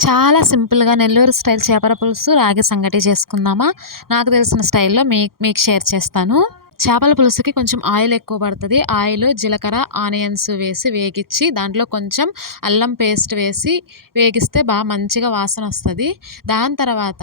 చాలా సింపుల్‌గా నెల్లూరు స్టైల్ చేపల పులుసు, రాగి సంగటి చేసుకుందామా? నాకు తెలిసిన స్టైల్‌లో మీకు షేర్ చేస్తాను. చేపల పులుసుకి కొంచెం ఆయిల్ ఎక్కువ పడతది. ఆయిలు, జీలకర్ర, ఆనియన్స్ వేసి వేగిచ్చి దాంట్లో కొంచెం అల్లం పేస్ట్ వేసి వేగిస్తే మంచిగా వాసనొస్తది. దాని తర్వాత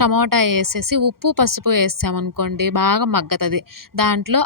టమోటా ఏసేసి ఉప్పు, పసుపు ఏసామనుకోండి బాగా మగ్గతది. దాంట్లో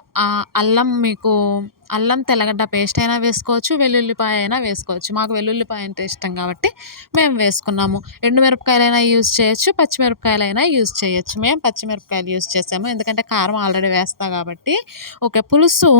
అల్లం, తెల్లగడ్డ పేస్ట్ అయినా వేసుకోవచ్చు, వెల్లుల్లిపాయ అయినా వేసుకోవచ్చు. మాకు వెల్లుల్లిపాయ అంటే ఇష్టం కాబట్టి మేము వేసుకున్నాము. ఎండుమిరపకాయలైనా యూజ్ చేయొచ్చు, పచ్చిమిరపకాయలైనా యూజ్ చేయొచ్చు. మేము పచ్చిమిరపకాయలు యూజ్ చేసాము. ఎందుకంటే కారం ఆల్రెడీ వేస్తా కాబట్టి. ఓకే. పులుసు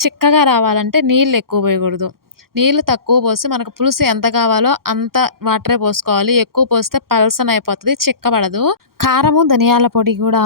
చిక్కగా రావాలంటే నీళ్ళు ఎక్కువ పోయకూడదు. నీళ్ళు తక్కువ పోసి మనకు పులుసు ఎంత కావాలో అంత వాటరే పోసుకోవాలి. ఎక్కువ పోస్తే పలసనయిపోతది, చిక్కబడదు. కారము, ధనియాల పొడి కూడా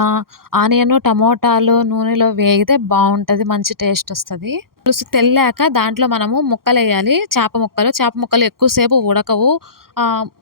ఆనియను, టమోటాలు నూనెలో వేగితే బావుంటది. మంచి టేస్టొస్తది. పులుసు తెల్లాక దాంట్లో మనము ముక్కలెయ్యాలి. చేప ముక్కలు ఎక్కువ సేపు ఉడకవు.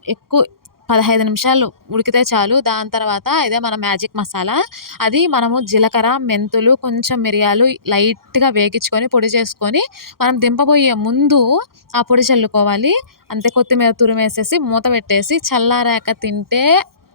ఎక్కువ 15 నిమిషాలు ఉడికితే చాలు. దాని తర్వాత ఇదే మన మ్యాజిక్ మసాలా. అది మనము జీలకర్ర, మెంతులు, కొంచెం మిరియాలు లైట్‌గా వేగించుకొని, పొడి చేసుకొని, మనం దింపబోయే ముందు ఆ పొడి చల్లుకోవాలి. అంతే. కొత్తిమీర తురిమేసేసి, మూత పెట్టేసి చల్లారాక తింటే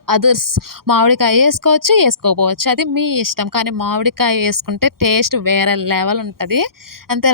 అదుర్స్. మామిడికాయ ఏసుకోవచ్చు, ఏసుకోకపోవచ్చు. అది మీ ఇష్టం. కానీ మామిడికాయ ఏసుకుంటే టేస్ట్ వేరే లెవెల్ ఉంటది. అంతే.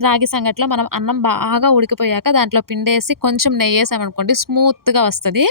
రాగి సంగటిలో మనం అన్నం బాగా ఉడికిపోయాక దాంట్లో పిండేసి కొంచెం నెయ్యేసామనుకోండి స్మూత్‌గా వస్తది.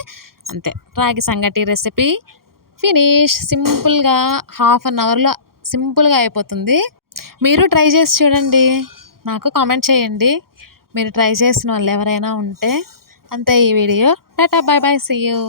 అంతే. రాగి సంగటి రెసిపీ ఫినిష్. సింపుల్‌గా హాఫ్ అన్ అవర్‌లో సింపుల్‌గా అయిపోతుంది. మీరు ట్రై చేసి చూడండి. నాకు కామెంట్ చేయండి. మీరు ట్రై చేసిన వాళ్ళు ఎవరైనా ఉంటే. అంతే ఈ వీడియో. టాటా. Bye bye. See you.